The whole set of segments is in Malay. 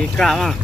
Dikram ah.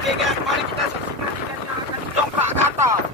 Okey guys, mari kita saksikan dongkrak ke atas.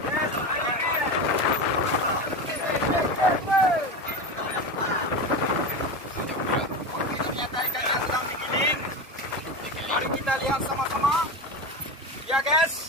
Mari kita lihat sama-sama. Ya guys.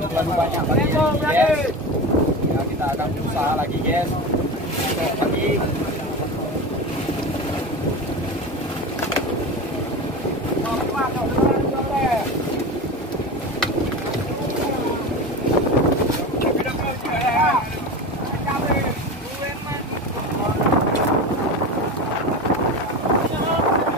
Terlalu banyak lagi guys. Ya, kita akan berusaha lagi guys untuk lagi.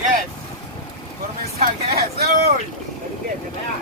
Yes. Permisa guys. Oi.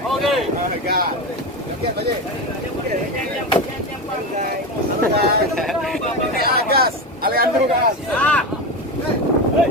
Okey. Gas. Okey, balik. Gas. Alejandro gas. Ah. Hey.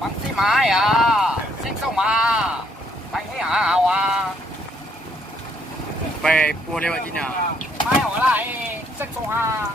Bắn xí mái à, xích sâu mà, bắn thấy hảo à. Baik, puas lewat sini ah. Mai ở lại, xích sâu ha.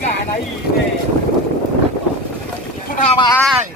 Cái này gì không nào mà ai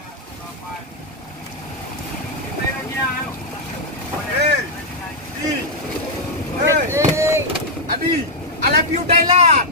Adi, I love you Thailand.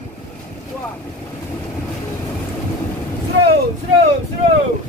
Seru.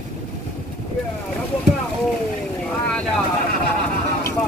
Ya, apa kak? Oh, ada. Apa?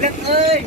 Let ơi.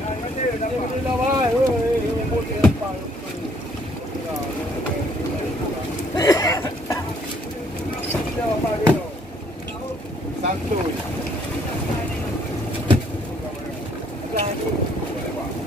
Santuy.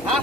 Hah?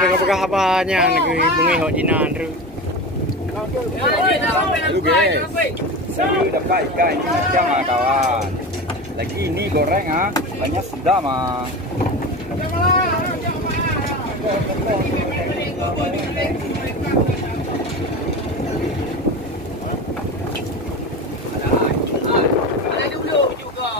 Apakah kabarnya negeri Bengihok Jinan tu? Lu guys, seru dapat ikan ini macam ah kawan. Lagi ini goreng ah, banyak sedap ah.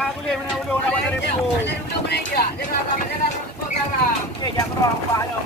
Kau boleh mana ulu nak buat 2000. Jangan jangan jangan. Okey, jangan roh apa ayo.